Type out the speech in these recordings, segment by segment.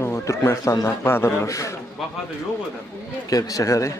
O Türkmenistan'dan Bahadırlar. Bakada yok adam. Kerk şehri.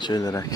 Şöyle rak.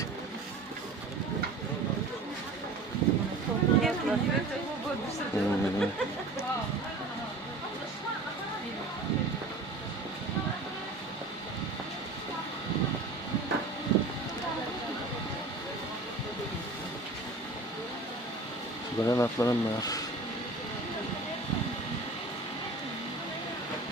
Şuradan atlarım var.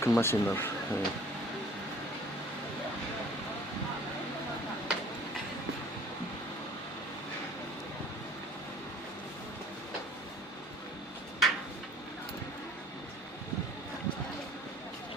Kıl maşinler. Evet.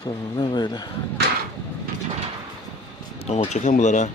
Sonra böyle. Ama çeken bunlar ha.